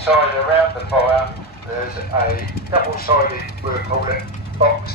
inside around the fire there's a double-sided, we'll call it, box.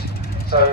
So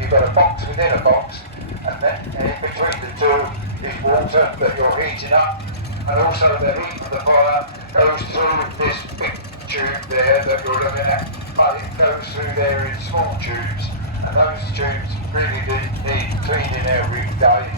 you've got a box within a box, and in between the two is water that you're heating up, and also the heat of the fire goes through this big tube there that you're looking at, but it goes through there in small tubes, and those tubes really need cleaning every day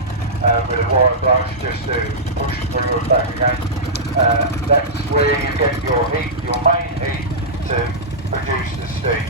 with a wire brush just to push through and back again. That's where you get your heat, your main heat, to produce the steam.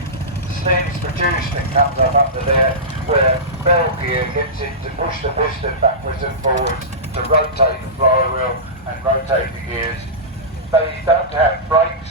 The steam's produced and comes up under there where bell gear gets in to push the piston backwards and forwards to rotate the flywheel and rotate the gears. They don't have brakes.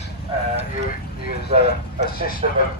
You use a system of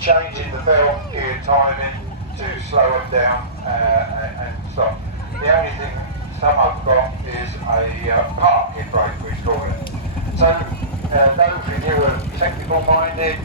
changing the bell gear timing to slow them down and stop. The only thing some I've got is a parking brake, we call it. So those of you who are technical minded,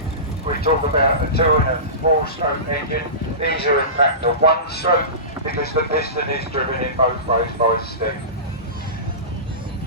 we talk about a 2 and a 4-stroke engine. These are in fact a 1-stroke because the piston is driven in both ways by steam.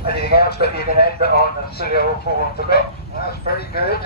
Anything else that you can add on a silly old 4 and forgot? That's pretty good.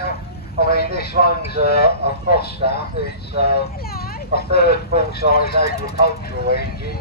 I mean, this one's a Foster. It's a 3rd full-size agricultural engine,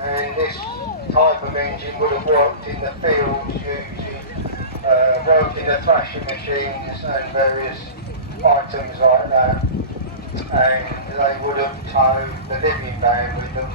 and this type of engine would have worked in the fields using working the thrashing machines and various items like that, and they would have towed the living van with them,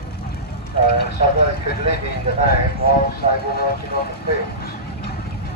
so they could live in the van whilst they were working on the fields.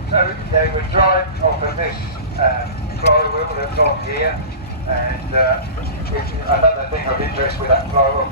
So they would drive off of this flywheel that's on here, and another thing of interest with that flywheel,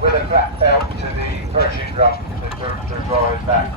with a flat belt to the pressure drum to drive that.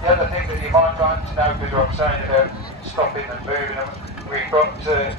The other thing that you might like to know, because I'm saying about stopping and moving them, we've got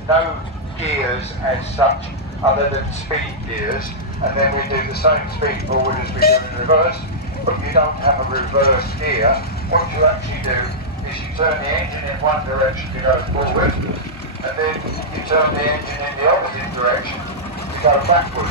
no gears as such other than speed gears, and then we do the same speed forward as we do in reverse, but you don't have a reverse gear. What you actually do is you turn the engine in one direction to go forward, and then you turn the engine in the opposite direction to go backwards.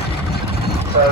So,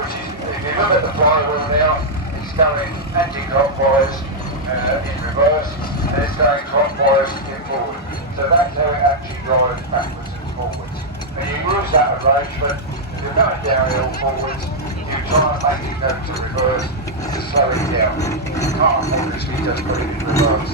which is, if you look at the flywheel now, it's going anti-clockwise in reverse, and it's going clockwise in forward. So that's how it actually drives backwards and forwards. And you use that arrangement, if you're going downhill forwards, you try and make it go to reverse to slow it down. You can't obviously just put it in reverse.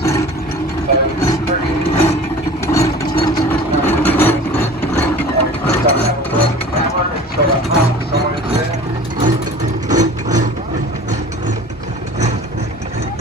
So it's pretty it doesn't have a working camera, it's got a half side there.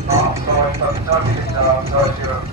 Half side, but the time you get to half side, you're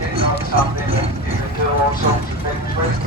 getting on something that you can do all sorts of things with.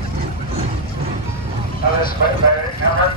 Now there's a bit about it, camera.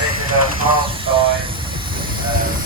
This is a half side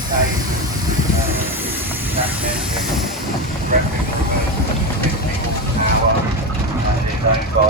case, replicable 15 hour, and it's owned by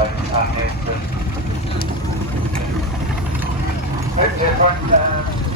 bit different.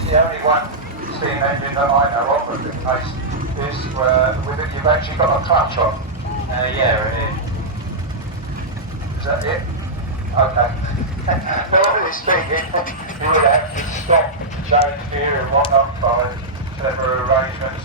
The only one steam engine that I know of in the case is with it you've actually got a clutch on. Yeah, it is. Is that it? Okay. Normally speaking, you would have to stop to change gear and whatnot by clever arrangements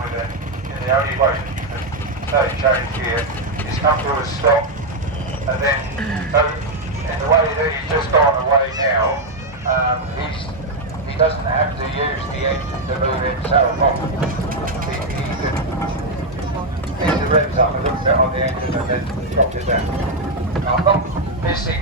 with it. And the only way that you can say change gear is come to a stop, and then, so in the way that he's just gone away now, he doesn't have to use the engine to move himself off. Here's the revs up, a little bit on the engine and then drop it down. Now, I'm not missing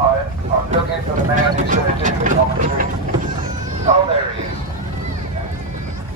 I'm looking for the man who's going to do the commentary. Oh, there he is.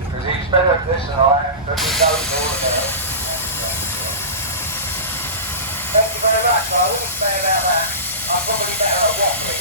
Because he's better at this than I am, but he knows all about it. Thank you very much. I wouldn't say about that. I'm probably better at waffling.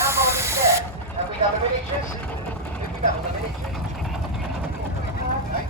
How far is there? Have we done the miniatures? Have we done the miniatures? Okay.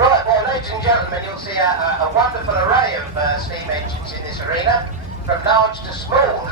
Right, well, ladies and gentlemen, you'll see a wonderful array of steam engines in this arena, from large to small.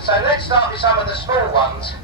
So let's start with some of the small ones.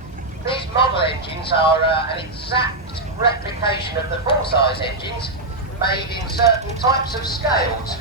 These model engines are an exact replication of the full-size engines, made in certain types of scales.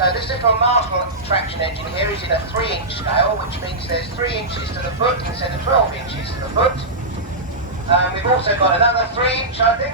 So this little Marshall traction engine here is in a 3-inch scale, which means there's 3 inches to the foot instead of 12 inches to the foot. We've also got another 3-inch, I think,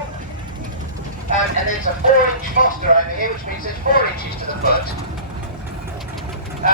and there's a 4-inch Foster over here, which means there's 4 inches to the foot.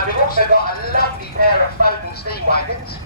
We've also got a lovely pair of Foden steam wagons.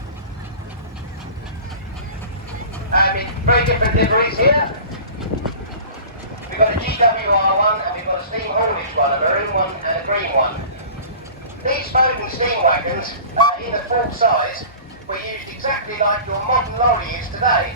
In very different liveries here. We've got a GWR one, and we've got a steam haulage one, a maroon one and a green one. These Foden steam wagons, in a full size, were used exactly like your modern lorry is today.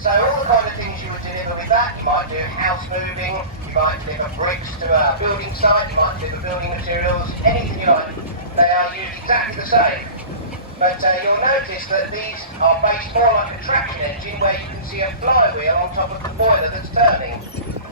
So all the kind of things you would deliver with that, you might do house moving, you might deliver bricks to a building site, you might deliver building materials, anything you like. They are used exactly the same. But you'll notice that these are based more like a traction engine where you can see a flywheel on top of the boiler that's turning.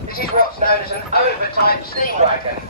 This is what's known as an over-type steam wagon.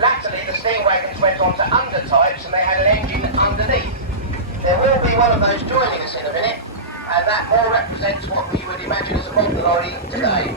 Latterly, the steam wagons went on to under-types and they had an engine underneath. There will be one of those joining us in a minute, and that more represents what we would imagine as a modern lorry today.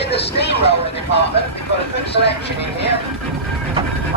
In the steamroller department, we've got a good selection in here.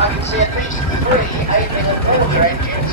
I can see at least 3 Aidling and Porter engines.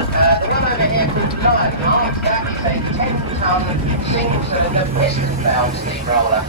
The one over here called Lionheart, that is a 10-ton single-cylinder piston-valve steamroller.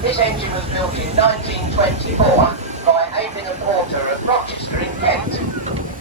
This engine was built in 1924 by Aidling and Porter of Rochester in Kent.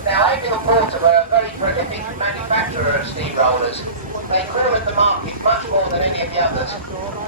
Now, Aidling and Porter were a very prolific manufacturer of steamrollers. They cornered the market much more than any of the others.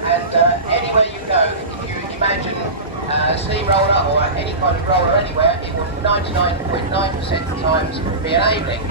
And anywhere you go, if you imagine a steamroller or any kind of roller anywhere, it will 99.9% of the times be an Aidling.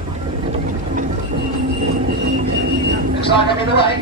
Looks like I'm in the way.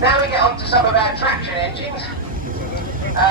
Now we get on to some of our traction engines.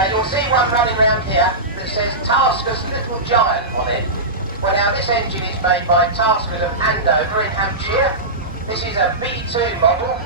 You'll see one running around here that says Tasker's Little Giant on it. Well, now this engine is made by Taskers of Andover in Hampshire. This is a B2 model,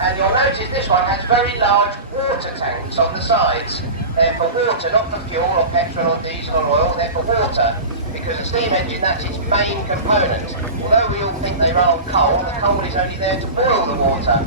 and you'll notice this one has very large water tanks on the sides. They're for water, not for fuel or petrol or diesel or oil, they're for water, because a steam engine, that's its main component. Although we all think they run on coal, the coal is only there to boil the water.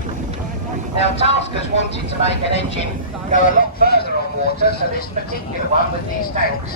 Now, Taskers wanted to make an engine go a lot further on water, so this particular one with these tanks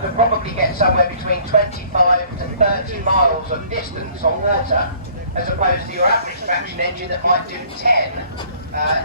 could probably get somewhere between 25 to 30 miles of distance on water, as opposed to your average traction engine that might do 10.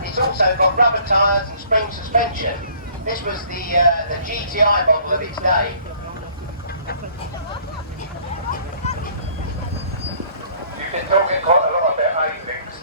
It's also got rubber tyres and spring suspension. This was the GTI model of its day. You've been talking quite a lot about Aidlings.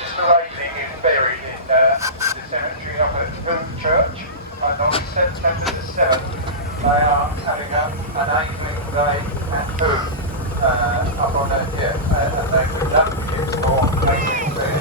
Mr. Aidling is buried in the cemetery up at Boone Church, and on September the 7th they are having an Aidling Day at Boone up on that here, and they've conducted it for Aidling Day.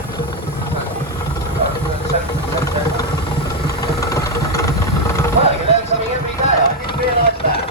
Well, you learn something every day. I didn't realise that.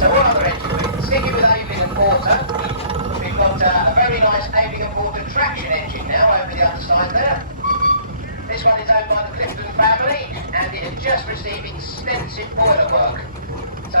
So what other engine? We can stick it with Aidling and Porter. We've got a very nice Aidling and Porter traction engine now over the other side there. This one is owned by the Clifton family, and it has just received extensive boiler work. So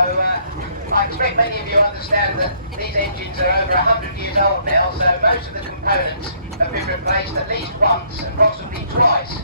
I expect many of you understand that these engines are over 100 years old now, so most of the components have been replaced at least once and possibly twice.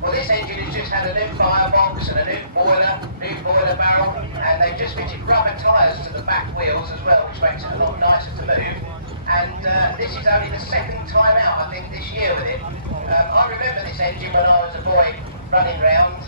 Well, this engine has just had a new firebox and a new boiler barrel, and they've just fitted rubber tyres to the back wheels as well, which makes it a lot nicer to move. And this is only the second time out, I think, this year with it. I remember this engine when I was a boy running round,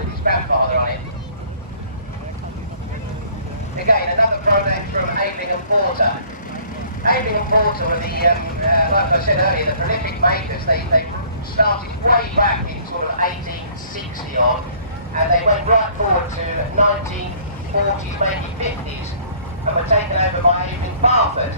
with his grandfather on it. Again, another product from Aidling and Porter. Aidling and Porter were the, like I said earlier, the prolific makers. They started way back in sort of 1860 odd, and they went right forward to 1940s, maybe 50s, and were taken over by Aidling Barford,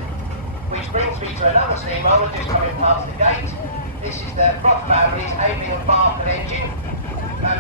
which brings me to another steamroller just coming past the gate. This is the Croft family's Aidling and Barford engine.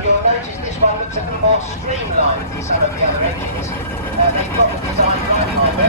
You'll notice this one looks a little more streamlined than some of the other engines. They've got the design right, however.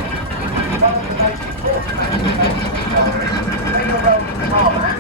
One of the most important things about this steamroller is when you're rolling tarmac,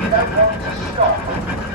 you don't want to stop.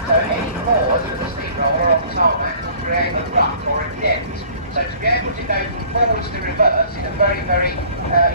So any pause of the steamroller on tarmac will create a rut or a dent. So to be able to go from forwards to reverse is a very, very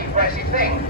impressive thing.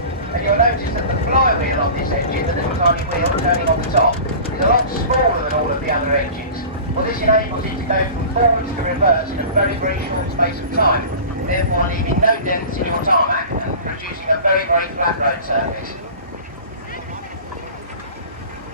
smaller than all of the other engines. Well, this enables it to go from forwards to reverse in a very, very short space of time, therefore leaving no dents in your tarmac and producing a very, very flat road surface.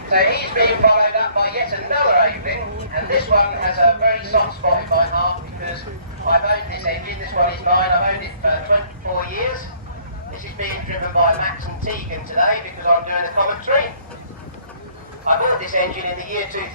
So he's being followed up by yet another apron, and this one has a very soft spot in my heart because I've owned this engine. This one is mine. I've owned it for 24 years. This is being driven by Max and Tegan today because I'm doing a commentary. I bought this engine in the year 2000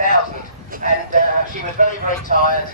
and she was very, very tired,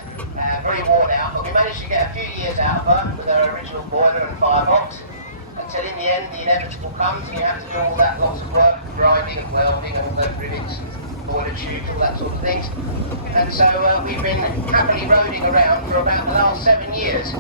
very worn out, but we managed to get a few years out of her with her original boiler and firebox until in the end the inevitable comes and you have to do all that lots of work, grinding and welding and all those rivets, boiler tubes, all that sort of things. And so we've been happily roading around for about the last 7 years.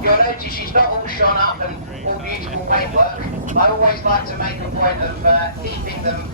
You'll notice she's not all shone up and all beautiful paintwork. I always like to make a point of keeping them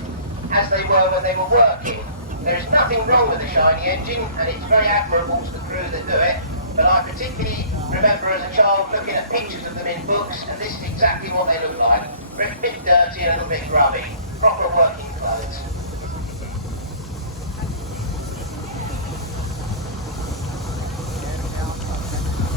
as they were when they were working. There's nothing wrong with the shiny engine and it's very admirable to the crew that do it, but I particularly remember as a child looking at pictures of them in books and this is exactly what they look like. A bit dirty and a little bit grubby. Proper working clothes.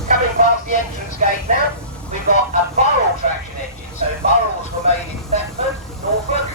Coming past the entrance gate now, we've got a Burrell traction engine. So Burrells were made in Thetford, Norfolk.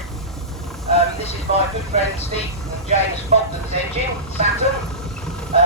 This is my good friend Steve and James Fogden's engine, Saturn.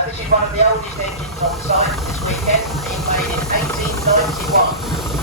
This is one of the oldest engines on site this weekend, being made in 1891.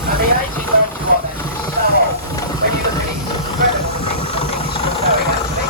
I mean 1891 then, this is so old. When you look at it, it's incredible to think it's still going actually.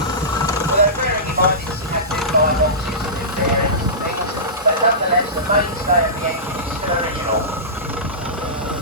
Bearing in mind it has been fire boxes and new bearings and things, but nonetheless the mainstay of the engine is still original.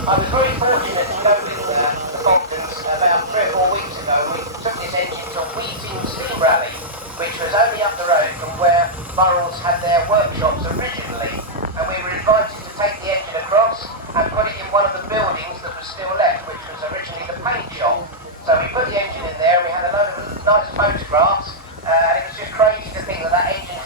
I was very fortunate to go with the Fogdens about 3 or 4 weeks ago. We took this engine to Wheating Steam Rally, which was only up the road from where Burrells had their workshops originally, and we were invited to take the engine across and put it in one of the buildings that was still left, which was originally the paint shop. So we put the engine in there and we had a load of nice photographs, and it was just crazy to think that that engine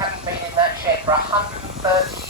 hadn't been in that shed for 130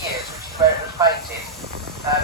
years, which is where it was painted.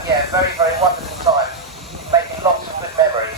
Yeah, very, very wonderful time, making lots of good memories.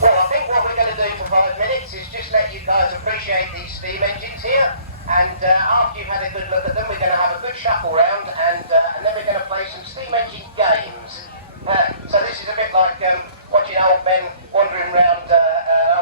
Well, I think what we're going to do for 5 minutes is just let you guys appreciate these steam engines here, and after you've had a good look at them, we're going to have a good shuffle round, and then we're going to play some steam engine games. So this is a bit like watching old men wandering around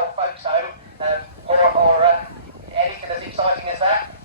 old folks' home, or anything as exciting as that.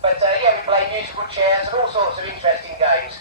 But yeah, we play musical chairs and all sorts of interesting games.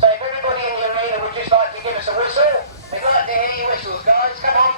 So if everybody in the arena would just like to give us a whistle, we'd like to hear your whistles, guys. Come on.